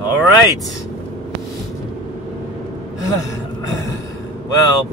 All right. Well,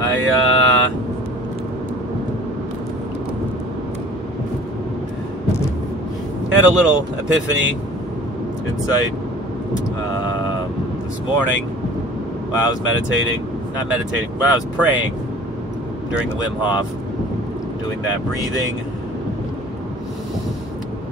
I had a little epiphany insight this morning while I was meditating. Not meditating, but I was praying during the Wim Hof, doing that breathing.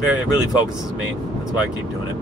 It really focuses me. That's why I keep doing it.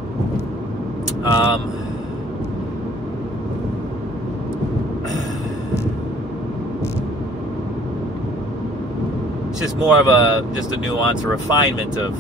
It's just more of a nuance or refinement of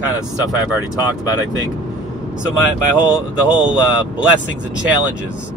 kind of stuff I've already talked about, I think. So the whole blessings and challenges.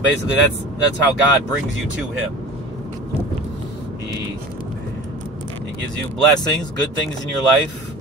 Basically that's how God brings you to Him. He gives you blessings, good things in your life,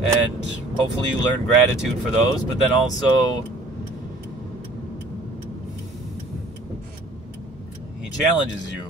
and hopefully you learn gratitude for those. But then also, He challenges you,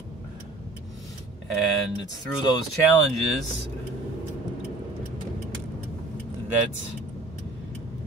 and it's through those challenges that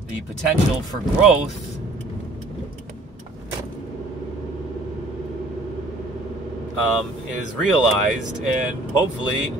the potential for growth is realized, and hopefully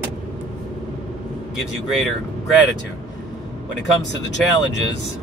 gives you greater gratitude. When it comes to the challenges,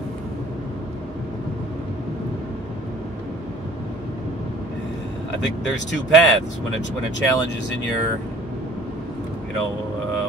I think there's two paths when a challenge is in your,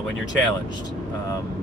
when you're challenged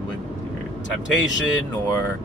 with your temptation, or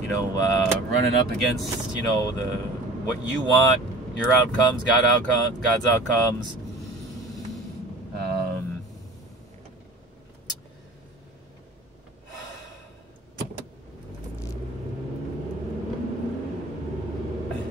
running up against what you want, your outcomes, God's outcomes.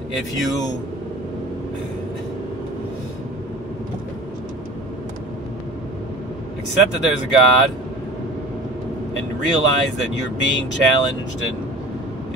If you accept that there's a God and realize that you're being challenged, and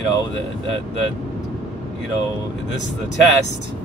this is the test,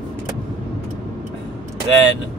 then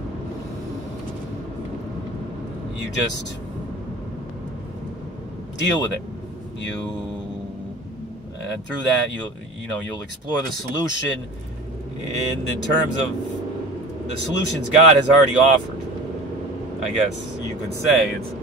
you just deal with it. And through that, you'll explore the solution in terms of the solutions God has already offered. I guess you could say it's,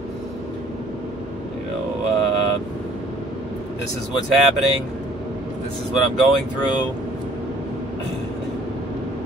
this is what's happening. This is what I'm going through.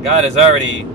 God has already,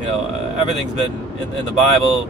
everything's been in the Bible.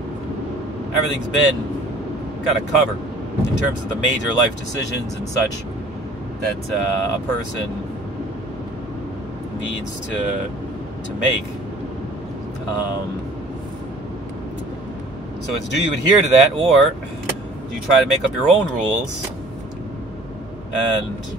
Everything's been kind of covered in terms of the major life decisions and such that a person needs to make. So it's, do you adhere to that, or do you try to make up your own rules and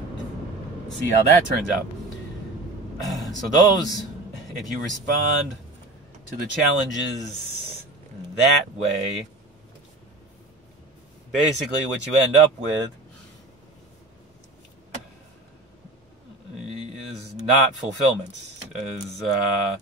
see how that turns out? So those, if you respond to the challenges that way, basically what you end up with is not fulfillment, is either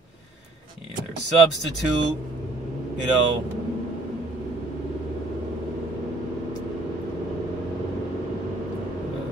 substitute,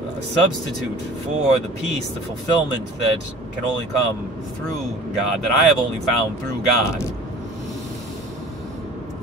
a substitute for the peace, the fulfillment that can only come through God, that I have only found through God,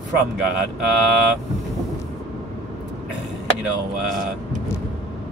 from God.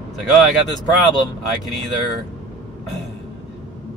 It's like, I got this problem. I can either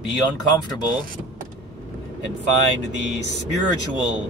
be uncomfortable and find the spiritual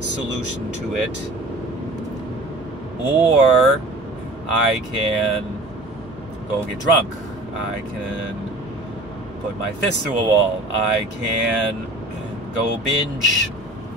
solution to it, or I can go get drunk. I can put my fist through a wall. I can go binge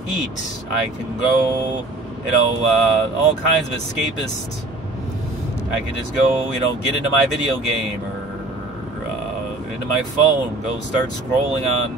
eat. I can go, all kinds of escapist. I can just go, get into my video game, or into my phone, go start scrolling on,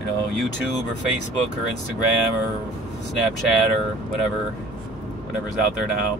YouTube or Facebook or Instagram or Snapchat or whatever's out there now.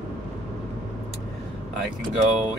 I can go,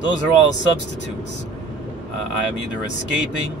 those are all substitutes. I am either escaping,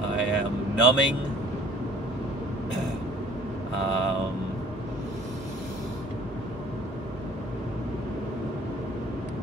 I am numbing,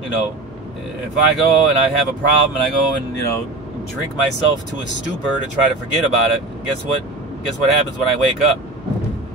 you know, if I go and I have a problem and I go and, you know, drink myself to a stupor to try to forget about it, guess what happens when I wake up?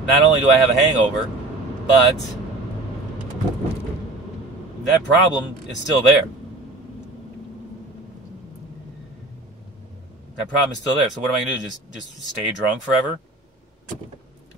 Not only do I have a hangover, but that problem is still there. That problem is still there. So what am I going to do? Just stay drunk forever?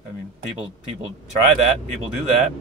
I mean, people try that. People do that.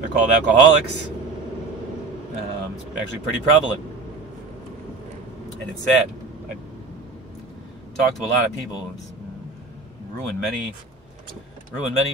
They're called alcoholics. It's actually pretty prevalent. And it's sad. I talked to a lot of people. It's ruined many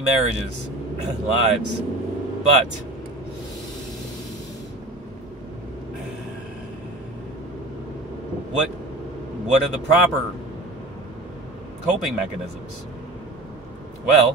marriages, lives. But what are the proper coping mechanisms? Well,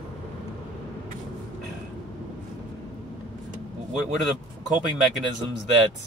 what are the coping mechanisms that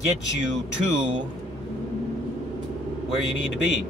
get you to where you need to be?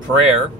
Prayer,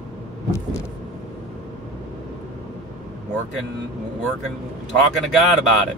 working, talking to God about it.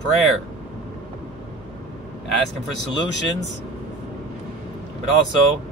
Prayer, asking for solutions, but also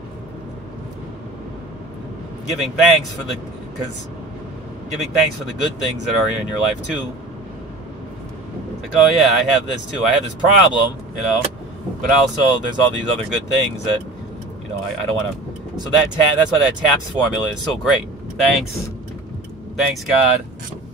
giving thanks for the good things that are in your life too. It's like, oh yeah, I have this too. I have this problem, you know, but also there's all these other good things that, you know, I don't want to. So that's why that TAPS formula is so great. Thanks God,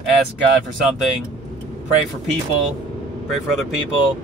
ask God for something, pray for people, pray for other people,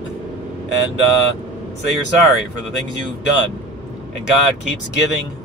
and say you're sorry for the things you've done. And God keeps giving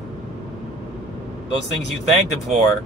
those things you thanked Him for,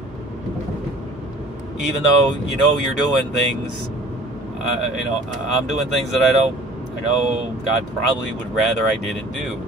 even though you know you're doing things. You know, I'm doing things that I know God probably would rather I didn't do.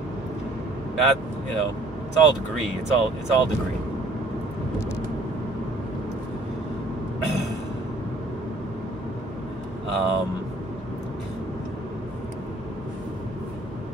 Not, you know, it's all degree. It's all degree.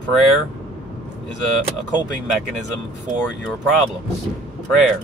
Prayer is a coping mechanism for your problems. Prayer.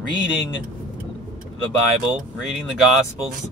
Reading the Bible, reading the Gospels.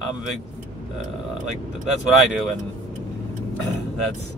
I'm a big, that's what I do, and that's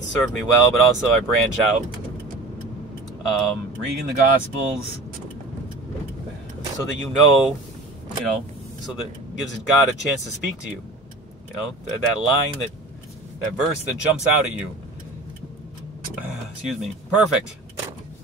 served me well, but also I branch out. Reading the Gospels so that you know, so that gives God a chance to speak to you. You know, that line, that verse that jumps out at you. Excuse me. Perfect.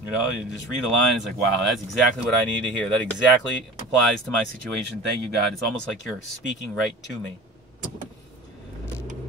You know, you just read a line, it's like, wow, that's exactly what I need to hear. That exactly applies to my situation. Thank you, God. It's almost like you're speaking right to me.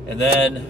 And then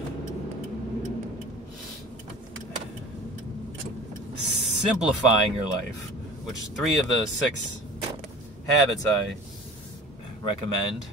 simplifying your life, which 3 of the 6 habits I recommend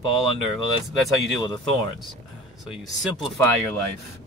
fall under, well, that's how you deal with the thorns. So you simplify your life.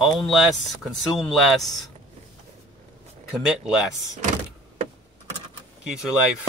Own less, consume less, commit less. Keeps your life,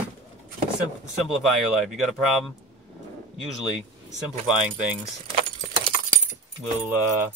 simplify your life. You got a problem? Usually, simplifying things will,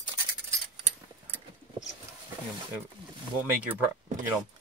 it won't make your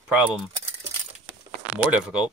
problem more difficult.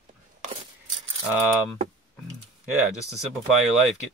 Yeah, just to simplify your life, get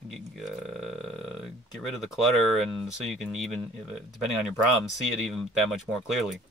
rid of the clutter, and so you can even, depending on your problem, see it even that much more clearly.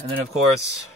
And then, of course,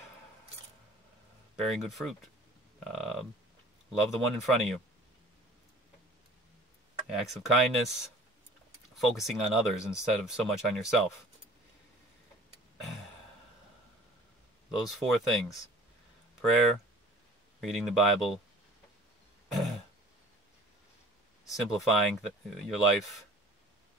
bearing good fruit. Love the one in front of you. Acts of kindness, focusing on others instead of so much on yourself. Those 4 things: prayer, reading the Bible, simplifying your life,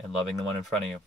and loving the one in front of you.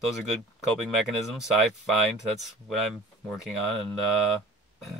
Those are good coping mechanisms. I find that's what I'm working on, and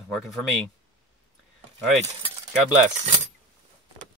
working for me. All right. God bless.